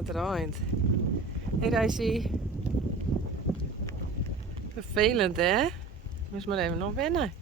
Het raait. Hé Reissie. Vervelend hè? Moest maar even nog wennen.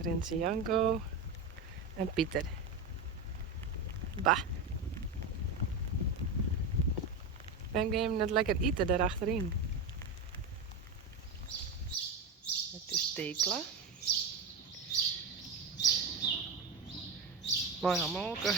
Rinse Janko en Pieter. Bah. Ben ik hem net lekker eten daarachterin. Het is Tekla. Mooi gaan molken.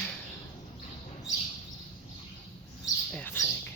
Echt gek.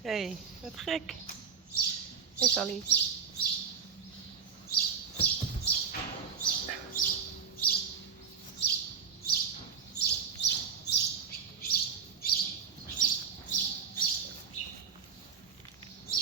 Hé, wat gek. Hé Sally.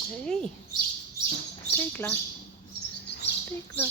Hé. Tekla. Tekla.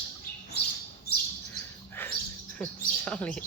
Sally.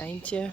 Eindje.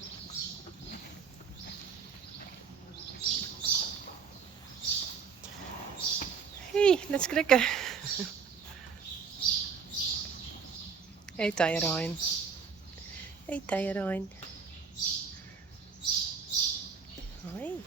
Hé, net schrikken. Hé Tijrein. Hé Tijrein. Hoi.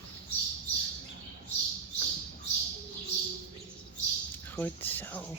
Goed zo.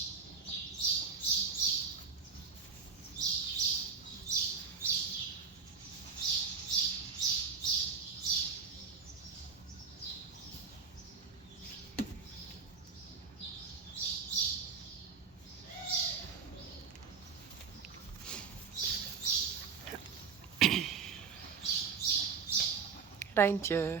Rijntje.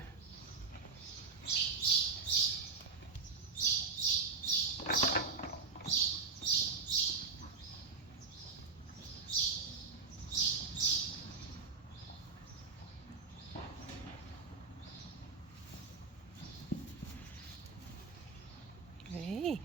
Hé.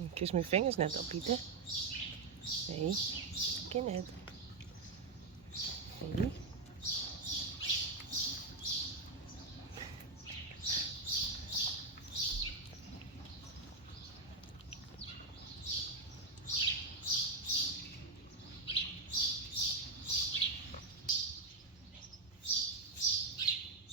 Ik kus mijn vingers net op, Pieter. Nee, ken het. Nee.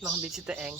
Nog een beetje te eng.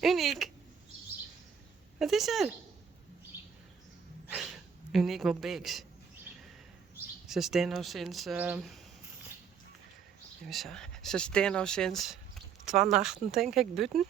Uniek. Wat is er? Uniek wil Bigs. Ze staan al sinds Dus, ze staan nou sinds 2 nachten, denk ik, buiten.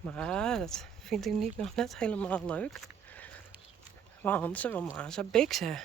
Maar dat vind ik niet nog net helemaal leuk. Want ze wil maar zo biksen.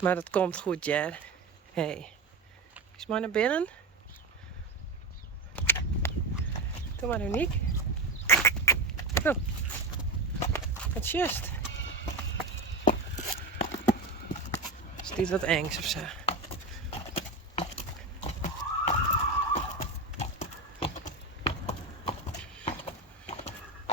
Maar dat komt goed, ja. Hey. Is maar naar binnen. Doe maar, Uniek. Oh. Wat just. Is dit wat engs of zo?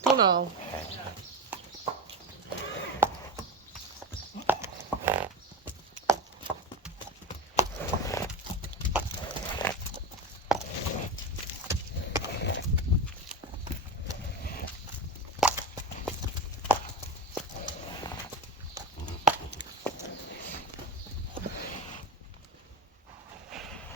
Toen al.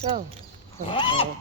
Zo. Oh.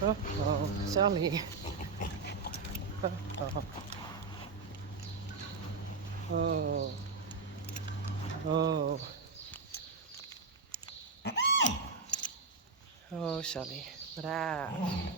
Oh. Oh. Sally. Oh. Oh. Oh. Oh, Sally. Braaf.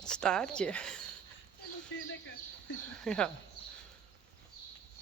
Het staartje. En dat vind je lekker. Ja.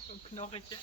Zo'n knorretje.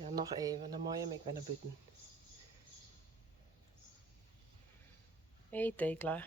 Ja, nog even, dan moet je hem ik weer naar buiten. Hé, Tekla.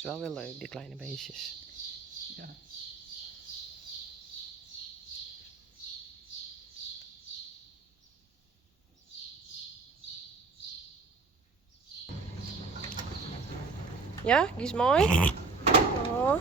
Is wel weer leuk, die kleine beestjes. Ja. Ja, die is mooi. Oh.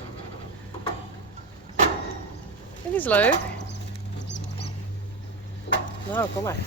Dit is leuk. Nou, kom maar.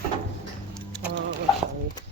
Oh, sorry.